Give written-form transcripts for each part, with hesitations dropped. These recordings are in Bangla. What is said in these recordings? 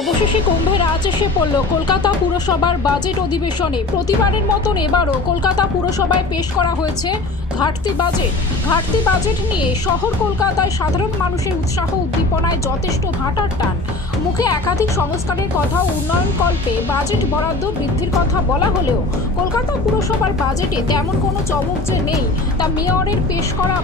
অবশেষে কুম্ভের আজ এসে পড়ল কলকাতা পুরসভার বাজেট অধিবেশনে। প্রতিবারের মতন এবারও কলকাতা পুরসভায় পেশ করা হয়েছে ঘাটতি বাজেট নিয়ে শহর কলকাতায় সাধারণ মানুষের উৎসাহ উদ্দীপনায় যথেষ্ট ভাটার টান। মুখে একাধিক সংস্কারের কথা ও উন্নয়নকল্পে বাজেট বরাদ্দ বৃদ্ধির কথা বলা হলেও কলকাতা পুরসভার বাজেটে তেমন কোনো চমক যে নেই তা মেয়রের পেশ করা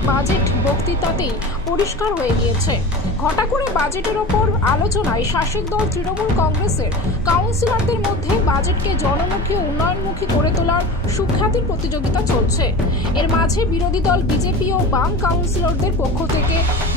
বাজেট বক্তৃতাতেই পরিষ্কার হয়ে গিয়েছে। ঘটা করে বাজেটের ওপর আলোচনায় শাসক দল তৃণমূল কংগ্রেসের কাউন্সিলরদের মধ্যে বাজেটকে জনমুখী ও উন্নয়নমুখী করে তোলার সুখ্যাতির প্রতিযোগিতা চলছে। এর মাঝে বিরোধী দল বিজেপি ও বাম কাউন্সিলরদের পক্ষ থেকে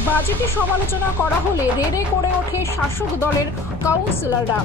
বাজেটে সমালোচনা করা হলে রেড়ে করে ওঠে শাসক দলের কাউন্সিলররা।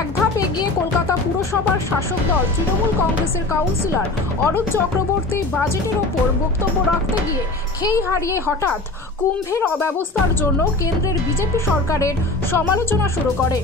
এক ধাপ এগিয়ে কলকাতা পুরসভার শাসক দল তৃণমূল কংগ্রেসের কাউন্সিলর অরূপ চক্রবর্তী বাজেটের ওপর বক্তব্য রাখতে গিয়ে খেই হারিয়ে হঠাৎ কুম্ভের অব্যবস্থার জন্য কেন্দ্রের বিজেপি সরকারের সমালোচনা শুরু করে।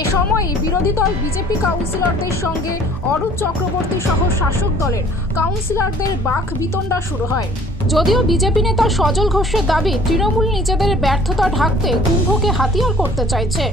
এ সময়ই বিরোধী দল বিজেপি কাউন্সিলরদের সঙ্গে অরূপ চক্রবর্তী সহ শাসক দলের কাউন্সিলরদের বাক বিতণ্ডা শুরু হয়। যদিও বিজেপি নেতা সজল ঘোষের দাবি তৃণমূল নিজেদের ব্যর্থতা ঢাকতে কুম্ভকে হাতিয়ার করতে চাইছে।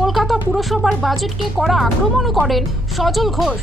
কলকাতা পুরসভার বাজেটকে কড়া আক্রমণও করেন সজল ঘোষ।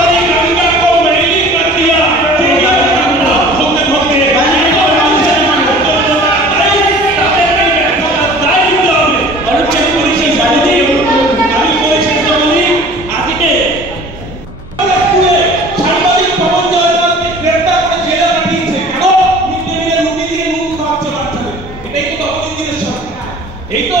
এই তো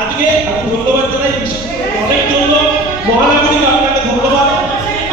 আজকে আমি ধন্যবাদ জানাই বিশেষ করে অনেক জন্য মহানগরীকে আপনাকে ধন্যবাদ।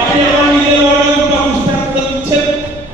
আপনি আমার নিজের ওয়ার্ডে দুটো অনুষ্ঠান দিচ্ছেন,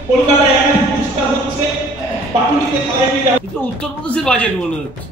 কলকাতায় একাধিক পুরস্কার হচ্ছে, পাটুলিতে কিন্তু উত্তরপ্রদেশের বাজেট মনে হচ্ছে।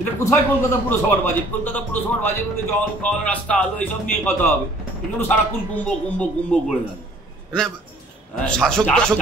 এটা কোথায় কলকাতা পুরসভার বাজেট? কলকাতা পুরসভার বাজেট হলে জল, কল, রাস্তা, আলো এইসব নিয়ে কথা হবে। এগুলো সারাক্ষণ কুম্ভ করে দেয়।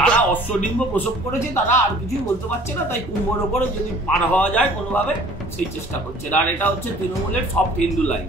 যারা অশ্বডিম্ব প্রসব করেছে তারা আর কিছুই বলতে পারছে না, তাই কুম্ভের ওপরে যদি পার হওয়া যায় কোনোভাবে সেই চেষ্টা করছে। আর এটা হচ্ছে তৃণমূলের সফট হিন্দু লাইন,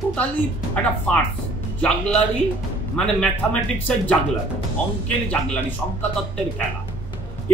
টোটালি একটা ফার্স, জাগলারি, মানে ম্যাথামেটিক্সের জাগলারি, অঙ্কের জাগলারি, সংখ্যা তত্ত্বের খেলা।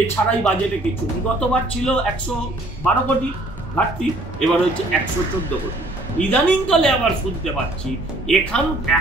এছাড়াই বাজেটে কিছু নেই। গতবার ছিল 112 কোটি ঘাটতি, এবার হচ্ছে 114 কোটি। ইদানিংকালে আবার শুনতে পাচ্ছি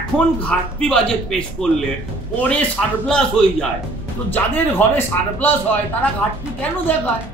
এখন ঘাটতি বাজেট পেশ করলে পরে সারপ্লাস হয়ে যায়। তো যাদের ঘরে সারপ্লাস হয় তারা ঘাটতি কেন দেখায়?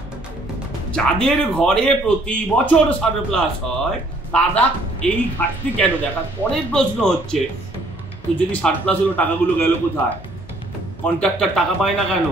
যাদের ঘরে প্রতি বছর সারপ্লাস হয় তারা এই ঘাটতি কেন দেখায়? পরের প্রশ্ন হচ্ছে, তো যদি সারপ্লাস হলো টাকাগুলো গেল কোথায়? কন্ট্রাক্টর টাকা পায় না কেন?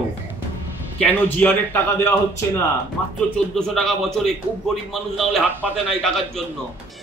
কেন জিআরের টাকা দেওয়া হচ্ছে না? মাত্র 1400 টাকা বছরে। খুব গরিব মানুষ না হলে হাত পাতে না এই টাকার জন্য।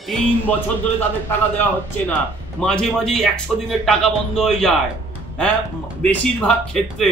3 বছর ধরে তাদের টাকা দেওয়া হচ্ছে না। মাঝে 100 দিনের টাকা বন্ধ হয়ে যায়। হ্যাঁ, বেশিরভাগ ক্ষেত্রে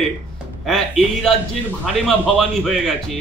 এই রাজ্যের ভাড়েমা ভবানী হয়ে গেছে।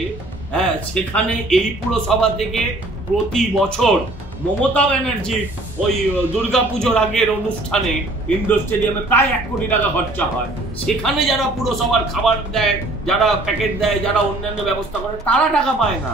হ্যাঁ, সেখানে এই পুরসভা থেকে প্রতি বছর মমতা ব্যানার্জির ওই দুর্গাপুজোর আগের অনুষ্ঠানে ইন্ডোর স্টেডিয়ামে প্রায় 1 কোটি টাকা খরচা হয়। সেখানে যারা পুরসভার খাবার দেয়, যারা প্যাকেট দেয়, যারা অন্যান্য ব্যবস্থা করে, তারা টাকা পায় না।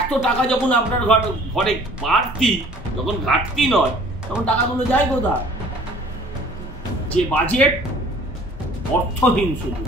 এত টাকা যখন আপনার ঘরে বাড়তি, যখন ঘাটতি নয়, তখন টাকাগুলো যায় কোথায়? যে বাজেট অর্থহীন, শুধু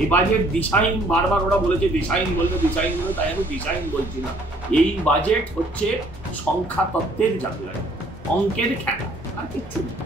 এই বাজেট দিশাহীন। বারবার ওরা বলেছে দিশাহীন বলবে, তাই আমি দিশাহীন বলছি না। এই বাজেট হচ্ছে সংখ্যা তত্ত্বের জাগলারি, অঙ্কের খেলা, আর কিচ্ছু নেই।